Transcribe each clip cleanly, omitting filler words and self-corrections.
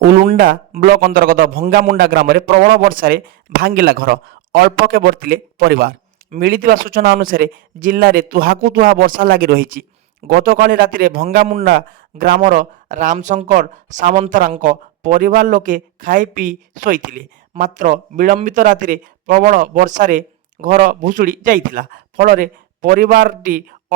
Ulunda block ଅନ୍ତର୍ଗତ ଭଙ୍ଗାମୁଣ୍ଡା ଗ୍ରାମରେ ପ୍ରବଳ ବର୍ଷାରେ ଭାଙ୍ଗିଲା ଘର, ଅଳ୍ପକେ ବର୍ତ୍ତିଲେ ପରିବାର। ମିଳିଥିବା ସୂଚନା ଅନୁସାରେ ଜିଲ୍ଲାରେ ତୁହାକୁ ତୁହା ବର୍ଷା ଲାଗି ରହିଛି। ଗତକାଲି ରାତିରେ ଭଙ୍ଗାମୁଣ୍ଡା ଗ୍ରାମର ରାମଶଙ୍କର ସାମନ୍ତରାଙ୍କ ପରିବାର ଲୋକେ ଖାଇ ପିଇ ଶୋଇଥିଲେ। ମାତ୍ର ବିଳମ୍ବିତ ରାତିରେ ପ୍ରବଳ ବର୍ଷାରେ ଘର ଭୁଶୁଡ଼ି ଯାଇଥିଲା, ଫଳରେ ପରିବାରଟି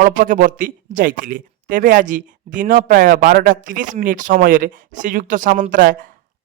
ଅଳ୍ପକେ ବର୍ତ୍ତି ଯାଇଥିଲେ। ତେବେ ଆଜି ଦିନ ପ୍ରାୟ 12:30 ସମୟରେ ଶ୍ରୀଯୁକ୍ତ ସାମନ୍ତରାୟ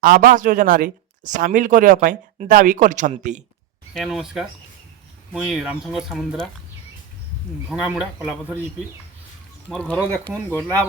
ଆବାସ ଯୋଜନାରେ ସାମିଲ କରିବା ପାଇଁ ଦାବି କରିଛନ୍ତି। ନମସ୍କାର, ମୁଇଁ ରାମଶଙ୍କର ସାମନ୍ତରା, ଭଙ୍ଗାମୁଡ଼ା କଲାପଥର ଯିବି। ମୋର ଘର ଦେଖୁନ୍ ଗଲା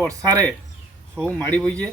ବର୍ଷାରେ ସବୁ ମାଡ଼ି ବଇଛେ।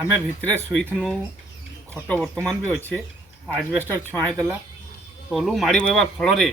ଆମେ ଭିତରେ ଶୋଇଥିନୁ, ଖଟ ବର୍ତ୍ତମାନ ବି ଅଛେ। ଆଜବେଷ୍ଟର ଛୁଆଁ ହେଇଥିଲା। ତଲୁ ମାଡ଼ି ବଇବାର ଫଳରେ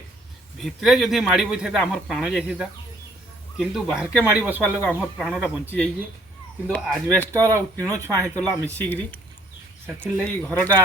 ଭିତରେ ଯଦି ମାଡ଼ି ବଇଥାଇତା ଆମର ପ୍ରାଣ ଯାଇଥାଇତା, କିନ୍ତୁ ବାହାରକେ ମାଡ଼ି ବସବାର ଲୋକ ଆମର ପ୍ରାଣଟା ବଞ୍ଚି ଯାଇଛେ। କିନ୍ତୁ ଆଜବେଷ୍ଟର ଆଉ ଟିଣ ଛୁଆଁ ହେଇଥିଲା ମିଶିକିରି, ସେଥିର୍ଲାଗି ଘରଟା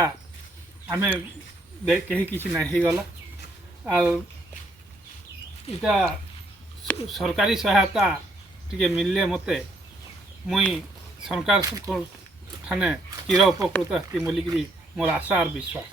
ଆମେ କେହି କିଛି ନାଇଁ ହେଇଗଲା। ଆଉ ଇଟା ସରକାରୀ ସହାୟତା ଟିକେ ମିଳିଲେ ମୋତେ ମୁଇଁ ସରକାର ଠାନେ ଚିର ଉପକୃତ ହେତି ବୋଲିକିରି ମୋର ଆଶା ଆର୍ ବିଶ୍ୱାସ।